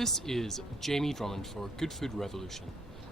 This is Jamie Drummond for Good Food Revolution.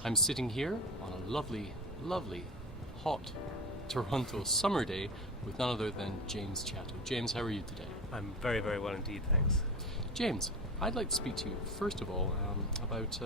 I'm sitting here on a lovely, lovely, hot Toronto summer day with none other than James Chatto. James, how are you today? I'm very, very well indeed, thanks. James, I'd like to speak to you first of all about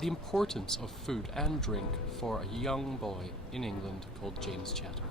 the importance of food and drink for a young boy in England called James Chatto.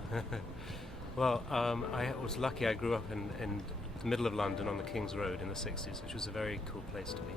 Well, I was lucky. I grew up in the middle of London on the King's Road in the 60s, which was a very cool place to be.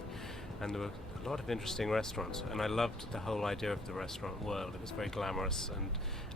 And there were a lot of interesting restaurants, and I loved the whole idea of the restaurant world. It was very glamorous and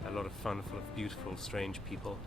a lot of fun, full of beautiful, strange people.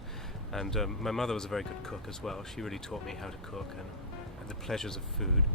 And my mother was a very good cook as well. She really taught me how to cook and the pleasures of food.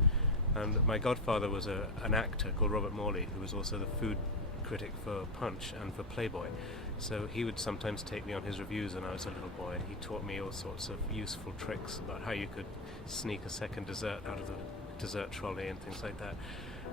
And my godfather was an actor called Robert Morley, who was also the food critic for Punch and for Playboy. So he would sometimes take me on his reviews when I was a little boy, and he taught me all sorts of useful tricks about how you could sneak a second dessert out of the dessert trolley and things like that.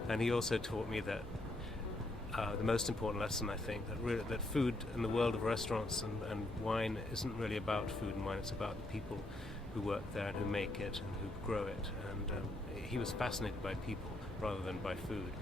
And he also taught me that the most important lesson, I think, that food in the world of restaurants and wine isn't really about food and wine, it's about the people who work there and who make it and who grow it. And he was fascinated by people rather than by food.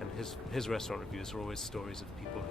And his restaurant reviews are always stories of people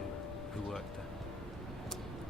who worked there.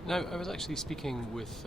Now, I was actually speaking with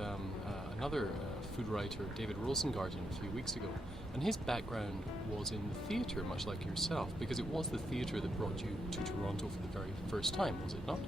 another food writer, David Rosengarten, a few weeks ago, and his background was in the theatre, much like yourself, because it was the theatre that brought you to Toronto for the very first time, was it not?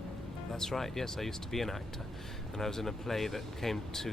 That's right, yes. I used to be an actor, and I was in a play that came to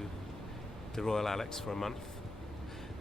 the Royal Alex for a month,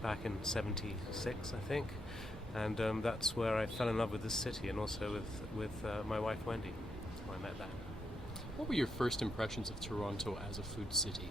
back in 76, I think, and that's where I fell in love with this city, and also with my wife Wendy, who I met there. What were your first impressions of Toronto as a food city?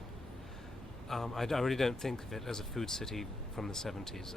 I really don't think of it as a food city from the 70s.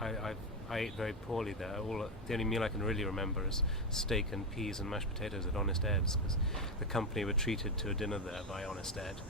I ate very poorly there. The only meal I can really remember is steak and peas and mashed potatoes at Honest Ed's, because the company were treated to a dinner there by Honest Ed,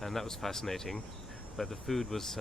and that was fascinating. But the food was,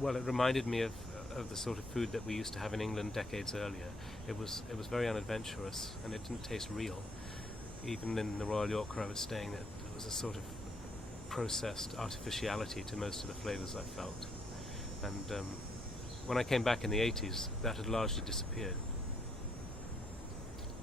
well, it reminded me of the sort of food that we used to have in England decades earlier. It was very unadventurous, and it didn't taste real. Even in the Royal Yorker I was staying at, there was a sort of processed artificiality to most of the flavours I felt. And when I came back in the 80s, that had largely disappeared.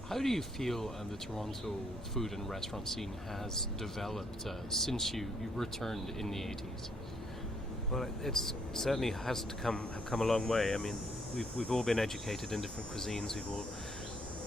How do you feel the Toronto food and restaurant scene has developed since you returned in the 80s? Well, it certainly has come a long way. I mean, we've all been educated in different cuisines. We've all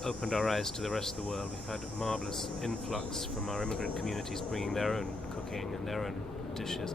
opened our eyes to the rest of the world. We've had a marvellous influx from our immigrant communities bringing their own cooking and their own dishes,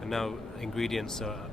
and now ingredients are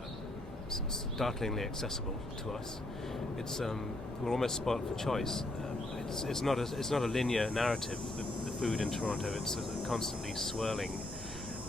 startlingly accessible to us. We're almost spoilt for choice. It's not a linear narrative. The food in Toronto, it's constantly swirling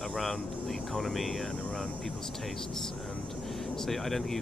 around the economy and around people's tastes, and so I don't think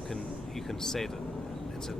you can say that it's a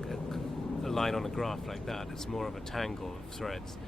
line on a graph like that. It's more of a tangle of threads,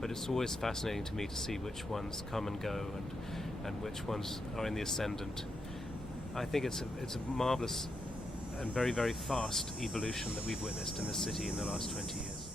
but it's always fascinating to me to see which ones come and go and which ones are in the ascendant. I think it's a marvellous and very, very fast evolution that we've witnessed in this city in the last 20 years.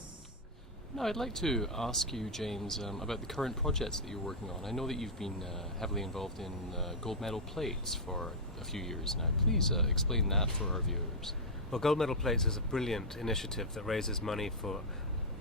Now, I'd like to ask you, James, about the current projects that you're working on. I know that you've been heavily involved in gold medal plates for a few years now. Please explain that for our viewers. Well, Gold Medal Plates is a brilliant initiative that raises money for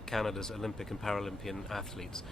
Canada's Olympic and Paralympian athletes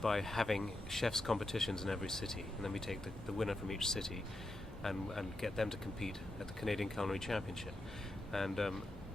by having chefs competitions in every city, and then we take the winner from each city and get them to compete at the Canadian Culinary Championship. And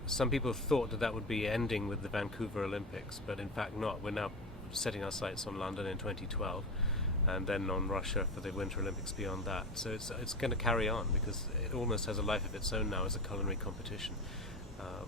some people thought that would be ending with the Vancouver Olympics, but in fact not. We're now setting our sights on London in 2012, and then on Russia for the Winter Olympics beyond that. So it's going to carry on, because it almost has a life of its own now as a culinary competition.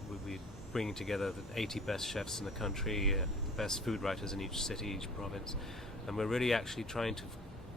We're bringing together the 80 best chefs in the country, the best food writers in each city, each province, and we're really actually trying to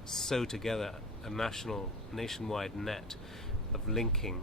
sew together a nationwide net of linking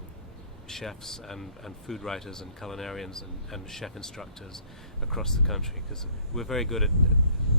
chefs and food writers and culinarians and chef instructors across the country, because we're very good at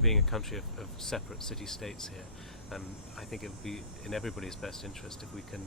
being a country of separate city-states here, and I think it would be in everybody's best interest if we can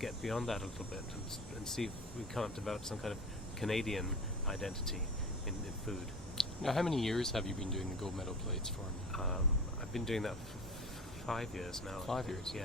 get beyond that a little bit and see if we can't develop some kind of Canadian identity in food. Now, how many years have you been doing the gold medal plates for? I've been doing that for 5 years now. 5 years? Yeah.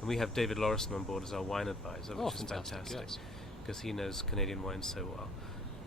And we have David Lorison on board as our wine advisor, which is fantastic, fantastic, yes. because he knows Canadian wine so well.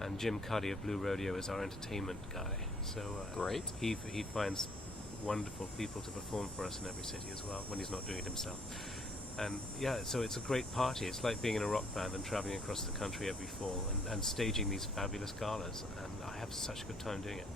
And Jim Cuddy of Blue Rodeo is our entertainment guy. So Great. He finds wonderful people to perform for us in every city as well when he's not doing it himself. And yeah, so it's a great party. It's like being in a rock band and traveling across the country every fall and staging these fabulous galas. And I have such a good time doing it.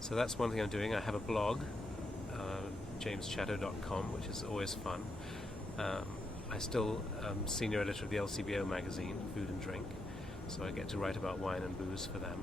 So that's one thing I'm doing. I have a blog, jameschatto.com, which is always fun. I still am senior editor of the LCBO magazine, Food and Drink, so I get to write about wine and booze for them.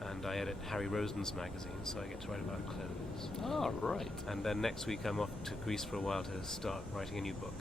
And I edit Harry Rosen's magazine, so I get to write about clothes. Oh, right. And then next week I'm off to Greece for a while to start writing a new book,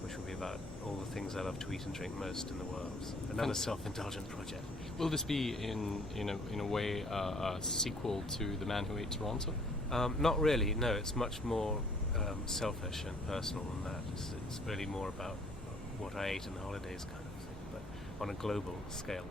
which will be about all the things I love to eat and drink most in the world. Another self-indulgent project. Will this be in a way a sequel to The Man Who Ate Toronto? Not really. No, it's much more selfish and personal than that. It's really more about what I ate in the holidays kind of thing, but on a global scale.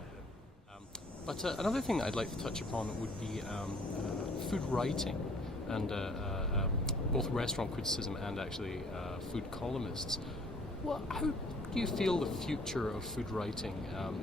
But another thing that I'd like to touch upon would be food writing, and both restaurant criticism and actually food columnists. Well, how do you feel the future of food writing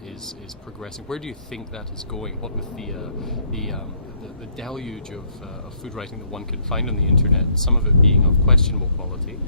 is progressing? Where do you think that is going? What with the deluge of food writing that one can find on the internet, some of it being of questionable quality.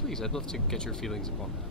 Please, I'd love to get your feelings upon that.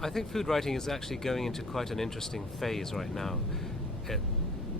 I think food writing is actually going into quite an interesting phase right now.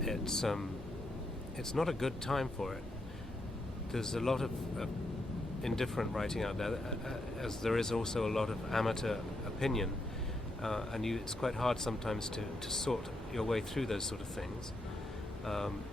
It's not a good time for it. There's a lot of indifferent writing out there, as there is also a lot of amateur opinion, and it's quite hard sometimes to sort your way through those sort of things.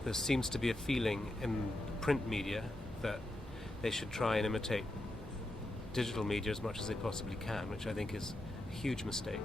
There seems to be a feeling in print media that they should try and imitate digital media as much as they possibly can, which I think is a huge mistake,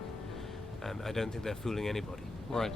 and I don't think they're fooling anybody. Right.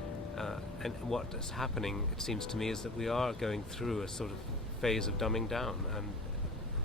And what is happening, it seems to me, is that we are going through a sort of phase of dumbing down, and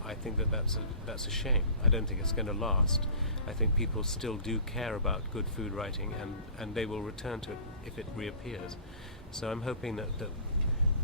I think that's a shame. I don't think it's going to last. I think people still do care about good food writing, and they will return to it if it reappears. So I'm hoping that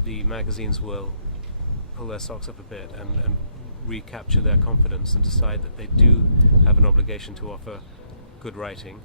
the magazines will pull their socks up a bit and recapture their confidence and decide that they do have an obligation to offer good writing,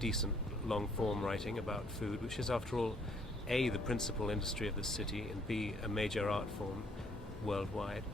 decent long-form writing about food, which is, after all, A, the principal industry of this city, and B, a major art form worldwide,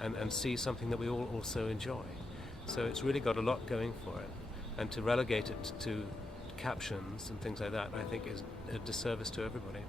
and C, something that we all also enjoy. So it's really got a lot going for it, and to relegate it to captions and things like that, I think, is a disservice to everybody.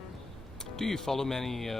Do you follow any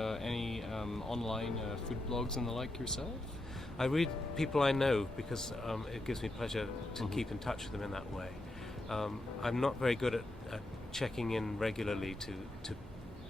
online food blogs and the like yourself? I read people I know because it gives me pleasure to keep in touch with them in that way. I'm not very good at checking in regularly to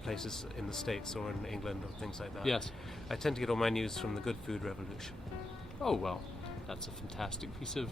places in the States or in England or things like that. Yes. I tend to get all my news from the Good Food Revolution. Oh, well, that's a fantastic piece of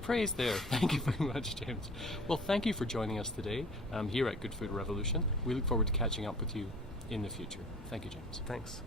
praise there. Thank you very much, James. Well, thank you for joining us today here at Good Food Revolution. We look forward to catching up with you in the future. Thank you, James. Thanks.